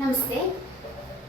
നമസ്തേ.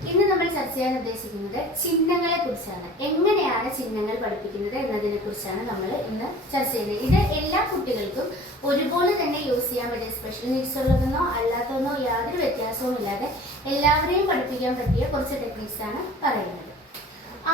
ഇന്ന് നമ്മൾ ചർച്ച ചെയ്യാൻ ഉദ്ദേശിക്കുന്നത് ചിഹ്നങ്ങളെ കുറിച്ചാണ്. എങ്ങനെയാണ് ചിഹ്നങ്ങൾ പഠിപ്പിക്കുന്നത് എന്നതിനെ കുറിച്ചാണ് നമ്മൾ ഇന്ന് ചർച്ച ചെയ്യുന്നത്. ഇത് എല്ലാ കുട്ടികൾക്കും ഒരുപോലെ തന്നെ യൂസ് ചെയ്യാൻ പറ്റിയ, സ്പെഷ്യൽ നീഡ്സ് ഉള്ളതെന്നോ അല്ലാത്തതെന്നോ യാതൊരു വ്യത്യാസവും ഇല്ലാതെ എല്ലാവരെയും പഠിപ്പിക്കാൻ പറ്റിയ കുറച്ച് ടെക്നിക്സ് ആണ് പറയുന്നത്.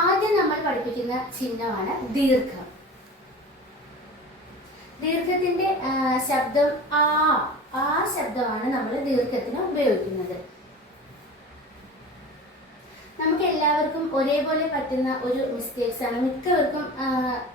ആദ്യം നമ്മൾ പഠിപ്പിക്കുന്ന ചിഹ്നമാണ് ദീർഘം. ദീർഘത്തിന്റെ ശബ്ദം ആ ശബ്ദമാണ് നമ്മൾ ദീർഘത്തിന് ഉപയോഗിക്കുന്നത്. നമുക്ക് എല്ലാവർക്കും ഒരേപോലെ പറ്റുന്ന ഒരു മിസ്റ്റേക്സ് ആണ്, മിക്കവർക്കും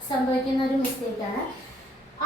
സംഭവിക്കുന്ന ഒരു മിസ്റ്റേക്കാണ്.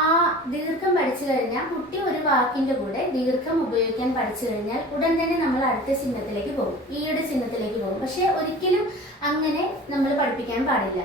ആ ദീർഘം പഠിച്ചു കഴിഞ്ഞാൽ, കുട്ടി ഒരു വാക്കിന്റെ കൂടെ ദീർഘം ഉപയോഗിക്കാൻ പഠിച്ചു കഴിഞ്ഞാൽ ഉടൻ തന്നെ നമ്മൾ അടുത്ത ചിഹ്നത്തിലേക്ക് പോകും, ഈയുടെ ചിഹ്നത്തിലേക്ക് പോകും. പക്ഷെ ഒരിക്കലും അങ്ങനെ നമ്മൾ പഠിപ്പിക്കാൻ പാടില്ല.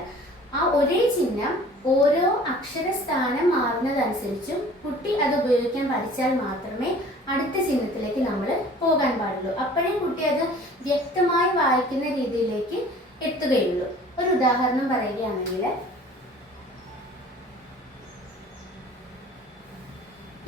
ആ ഒരേ ചിഹ്നം ഓരോ അക്ഷരസ്ഥാനം മാറുന്നതനുസരിച്ചും കുട്ടി അത് ഉപയോഗിക്കാൻ പഠിച്ചാൽ മാത്രമേ അടുത്ത ചിഹ്നത്തിലേക്ക് നമ്മൾ പോകാൻ പാടുള്ളൂ. അപ്പോഴേ കുട്ടി അത് വ്യക്തമായി വായിക്കുന്ന രീതിയിലേക്ക് എത്തുകയുള്ളൂ. ഒരു ഉദാഹരണം പറയുകയാണെങ്കിൽ,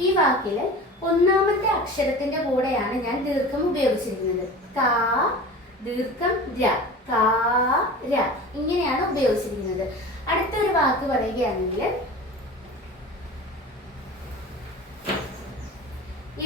ഈ വാക്കില് ഒന്നാമത്തെ അക്ഷരത്തിന്റെ കൂടെയാണ് ഞാൻ ദീർഘം ഉപയോഗിച്ചിരിക്കുന്നത്. കാ ദീർഘം ര, കാ ര, ഇങ്ങനെയാണ് ഉപയോഗിച്ചിരിക്കുന്നത്. അടുത്തൊരു വാക്ക് പറയുകയാണെങ്കിൽ,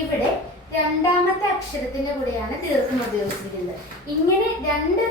ഇവിടെ രണ്ടാമത്തെ അക്ഷരത്തിന്റെ കൂടെയാണ് ദീർഘം ഉപയോഗിച്ചിരിക്കുന്നത്. ഇങ്ങനെ രണ്ട്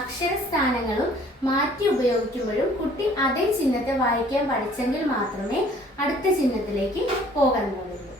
അക്ഷരസ്ഥാനങ്ങളും മാറ്റി ഉപയോഗിക്കുമ്പോഴും കുട്ടി അതേ ചിഹ്നത്തെ വായിക്കാൻ പഠിച്ചെങ്കിൽ മാത്രമേ അടുത്ത ചിഹ്നത്തിലേക്ക് പോകാൻ പാടുള്ളൂ.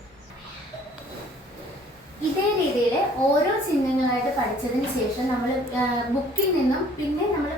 ഇതേ രീതിയിൽ ഓരോ ചിഹ്നങ്ങളായിട്ട് പഠിച്ചതിന് ശേഷം നമ്മൾ ബുക്കിൽ നിന്നും പിന്നെ നമ്മൾ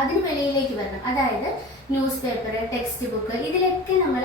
അതിന് വെളിയിലേക്ക് വരണം. അതായത് ന്യൂസ് പേപ്പർ, ടെക്സ്റ്റ് ബുക്ക്, ഇതിലൊക്കെ നമ്മൾ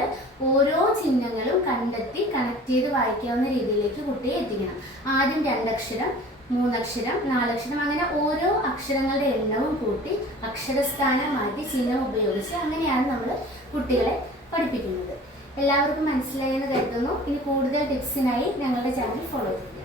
ഓരോ ചിഹ്നങ്ങളും കണ്ടെത്തി കണക്ട് ചെയ്ത് വായിക്കാവുന്ന രീതിയിലേക്ക് കുട്ടിയെ എത്തിക്കണം. ആദ്യം 2 അക്ഷരം, 3 അക്ഷരം, 4 അക്ഷരം, അങ്ങനെ ഓരോ അക്ഷരങ്ങളുടെ എണ്ണവും കൂട്ടി അക്ഷരസ്ഥാനം മാറ്റി ചിഹ്നം ഉപയോഗിച്ച് അങ്ങനെയാണ് നമ്മൾ കുട്ടികളെ പഠിപ്പിക്കുന്നത്. എല്ലാവർക്കും മനസ്സിലായെന്ന് കരുതുന്നു. ഇനി കൂടുതൽ ടിപ്സിനായി ഞങ്ങളുടെ ചാനൽ ഫോളോ ചെയ്യും.